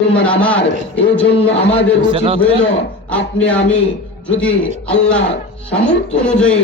আমার এই জন্য আমাদের উচিত হইল আপনি আমি যদি আল্লাহ সামর্থ্য অনুযায়ী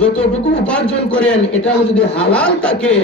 যতটুকু উপার্জন করেন এটা যদি হালাল থাকে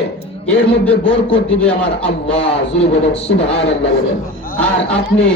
এর মধ্যে বরকত দিবে আমার আল্লাহ। জোরে বলেন সুবহানাল্লাহ বলেন। আর আপনি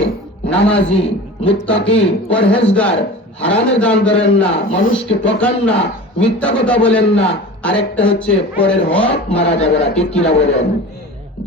নামাজি মুত্তাকি পরহেজগার, হারামের দান করেন না, মানুষকে ঠকান না, মিথ্যা কথা বলেন না, আরেকটা হচ্ছে পরের হক মারা যাবে না, ঠিক কিনা বলেন?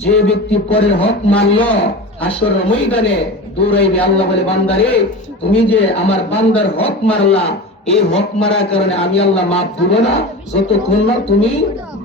যে ব্যক্তি পরের হক মানল হাসর ময়দানে দৌড়াইবে, আল্লাহ বলে বান্দারে তুমি যে আমার বান্দার হক মারলা, এই হক মারার কারণে আমি আল্লাহ মাফ দিব না যতক্ষণ না তুমি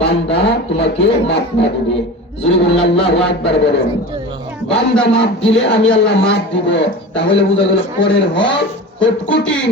বান্দা তোমাকে মাফ না দিবে। জোরে বলেন আল্লাহু আকবার বলেন। বান্দা মাফ দিলে আমি আল্লাহ মাফ দিব। তাহলে বোঝা গেল পরের হক খুব কঠিন।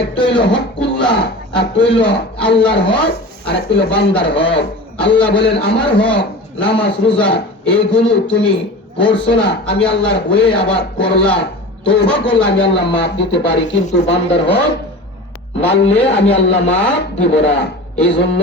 একটা হইল হকুল্লাহ, একটা হইল আল্লাহর হক, আর একটা হইল বান্দার হক। আল্লাহ বলেন আমার হক নামাজ রোজা এইগুলো তুমি পড়ছো না, আমি আল্লাহর হয়ে আবার করলা তওবা করলে আমি আল্লাহ মাফ দিতে পারি, কিন্তু বান্দার হক মানলে আমি আল্লাহ মাফ দিব না। এই জন্য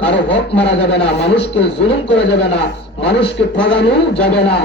কারো হক মারা যাবে না, মানুষকে জুলুম করা যাবে না, মানুষকে ঠকানো যাবে না।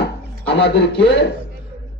আমাদেরকে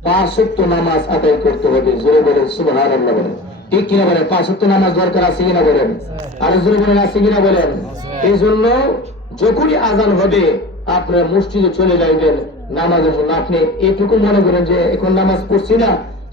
5 ওয়াক্ত নামাজ আদায় করতে হবে। জোরে বলেন সুবহানাল্লাহ বলেন। ঠিক কিনা বলেন? 5 ওয়াক্ত নামাজ দরকার আছে কিনা বলেন? আর জোরে বলেন আছে কিনা বলেন? এই জন্য যখনই আজান হবে আপনারা মসজিদে চলে যাইবেন নামাজের জন্য। আপনি এইটুকু মনে করেন যে এখন নামাজ পড়ছি না,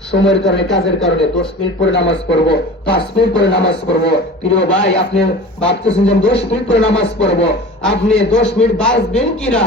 সময়ের কারণে কাজের কারণে 10 মিনিট পরে নামাজ পড়বো, 5 মিনিট পরে নামাজ পড়বো। প্রিয় ভাই, আপনি ভাবতেছেন যে 10 মিনিট পরে নামাজ পড়বো, আপনি 10 মিনিট বাঁচবেন কিনা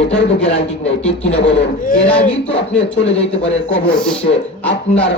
এটার তো গ্যারান্টি নেই, ঠিক কিনা বলেন? এর আগেই তো আপনি চলে যাইতে পারেন কবর দেশে। আপনার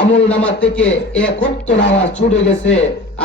আমল নামাজ থেকে 1 ওয়াক্ত নামাজ ছুটে গেছে।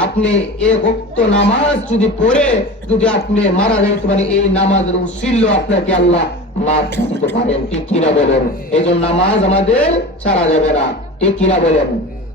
আপনি 1 ওয়াক্ত নামাজ যদি পড়ে যদি আপনি মারা যাইতে পারেন, এই নামাজের উসিল আপনাকে আল্লাহ মাফ দিতে পারেন, ঠিক কিনা বলেন? এই জন্য নামাজ আমাদের ছাড়া যাবে না, ঠিক কিনা বলেন?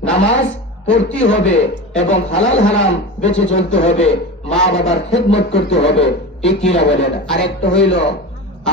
নামাজ পড়তে হবে এবং হালাল হারাম বেঁচে চলতে হবে, মা বাবার খেদমত করতে হবে, ঠিক কিনা বলেন? আরেকটা হইল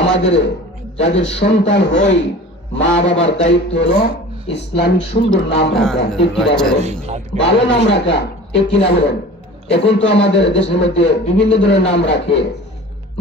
আমাদের যাদের সন্তান হই মা বাবার দায়িত্ব হলো ইসলামিক সুন্দর নাম রাখা, ঠিক কিনা বলেন? ভালো নাম রাখা, ঠিক কিনা বলেন? এখন তো আমাদের দেশের মধ্যে বিভিন্ন ধরনের নাম রাখে।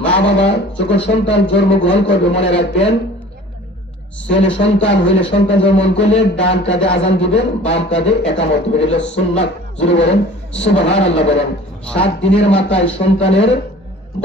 মা বাবা যখন সন্তান জন্মগ্রহণ করবে মনে রাখবেন, ছেলে সন্তান হইলে সন্তান জন্ম করলে ডান কাঁধে আজান দিবেন, বাম কাঁধে একামত দিবেন, এটা সুন্নাত। জোরে বলেন সুবহানাল্লাহ বলেন। 7 দিনের মাথায় সন্তানের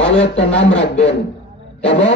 ভালো একটা নাম রাখবেন এবং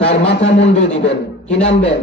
তার মাথা মুন্ডে দিবেন। কি নাম দেন?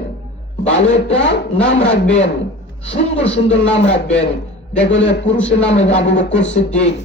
ভালো একটা নাম রাখবেন, সুন্দর সুন্দর নাম রাখবেন। দেখবেন পুরুষের নাম আবু বকর সিদ্দিক,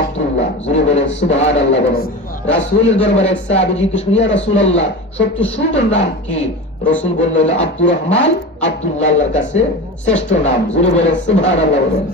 আব্দুল্লাহ। জোরে বলেন সুবহানাল্লাহ বলেন। রাসূলের দরবারে এক সাহাবী জিজ্ঞেস করলেন, ইয়া রাসূলুল্লাহ সবচেয়ে সুন্দর নাম কি? রাসূল বললেন আব্দুর রহমান। আব্দুল্লাহ আল্লাহর কাছে শ্রেষ্ঠ নাম। জোরে বলেন সুবহানাল্লাহ বলেন।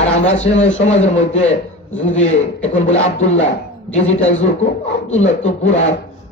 আর আমরা সমাজের মধ্যে যদি এখন বলে আব্দুল্লাহ, ডিজিটাল যুগ, আব্দুল্লাহ তো পুরা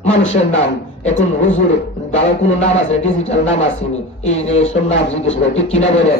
মানুষের নাম। এখন হুজুর ভালো কোন নাম আছে, ডিজিটাল নাম আসেনি, এই সব নাম জিজ্ঞেস করে, ঠিক কিনা বলেন?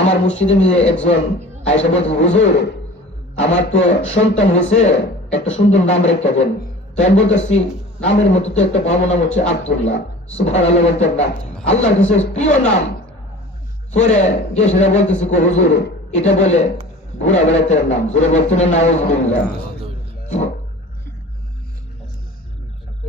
আমার মসজিদে একজন আয়েশা বলতে, হুজুর আমার তো সন্তান হয়েছে, একটা সুন্দর নাম রেখে দেন। তো আমি বলতেছি নামের মতো তো একটা ভালো নাম হচ্ছে আব্দুল্লাহ। সুবহানাল্লাহ বলতেন না? আল্লাহর কাছে প্রিয় নাম। পরে গিয়ে সেটা বলতেছি, হুজুর এটা বলে ঘোরা বেড়াতের নাম। জোরে বলতেন নাউযুবিল্লাহ,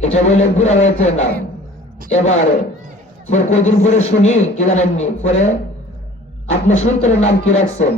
এটা বলে ঘোরা বেড়াতের নাম। এবার কয়েকদিন পরে শুনি কি জানেননি, পরে আপনার সন্তানের নাম কি রাখছেন?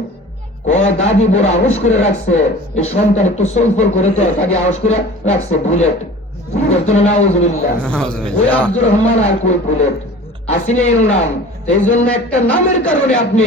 দাদি বড় আউস করে রাখছে, এই সন্তান একটু সলফল করে তো তাকে আউস করে রাখছে বুলেট। ওই আব্দুর রহমান আর কই বুলেট আসিনি এর নাম। এই জন্য একটা নামের কারণে আপনি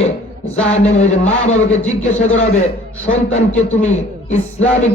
জাহান্নামে হয়ে যাবেন। মা বাবাকে জিজ্ঞাসা করাবে সন্তানকে তুমি ইসলামিক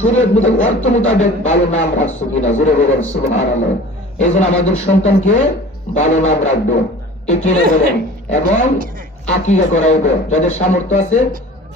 শরীয়ত মোতাবেক অর্থ মোতাবেক ভালো নাম রাখছো কিনা। জোরে বলেন সুবহানাল্লাহ। এই জন্য আমাদের সন্তানকে ভালো নাম রাখবো, ঠিক কিনা বলেন? এবং আকিকা করাইবো, যাদের সামর্থ্য আছে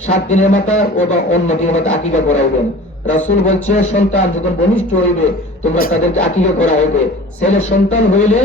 7 দিনের মাথায় ওটা অন্য দিনের মাথায় আকিকা করাইবেন। রাসূল বলছে সন্তান যখন বনিষ্ঠ হইবে তোমরা তাদেরকে আকিকা করা হইবে। ছেলে সন্তান হইলে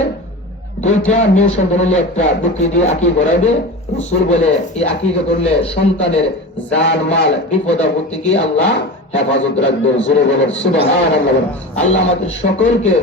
2টা, মেয়ে সন্তান হইলে 1টা, বকরি দিয়ে আকিকা করাইবে। রাসূল বলে এই আকিকা করলে সন্তানের জান মাল বিপদ আপদ থেকে আল্লাহ হেফাজত রাখবেন। জোরে বলেন সুবহানাল্লাহ। আল্লাহ আমাদের সকলকে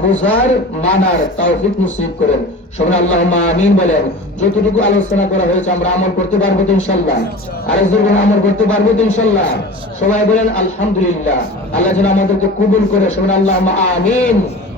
বুঝার মানার তৌফিক নসিব করেন। সবাই আল্লাহুম্মা আমিন বলেন। যতটুকু আলোচনা করা হয়েছে আমরা আমল করতে পারবো তো ইনশাআল্লাহ? আরেকজন আমল করতে পারবো তো ইনশাআল্লাহ? সবাই বলেন আলহামদুলিল্লাহ। আল্লাহ যেন আমাদেরকে কবুল করে। সবাই আল্লাহুম্মা আমিন।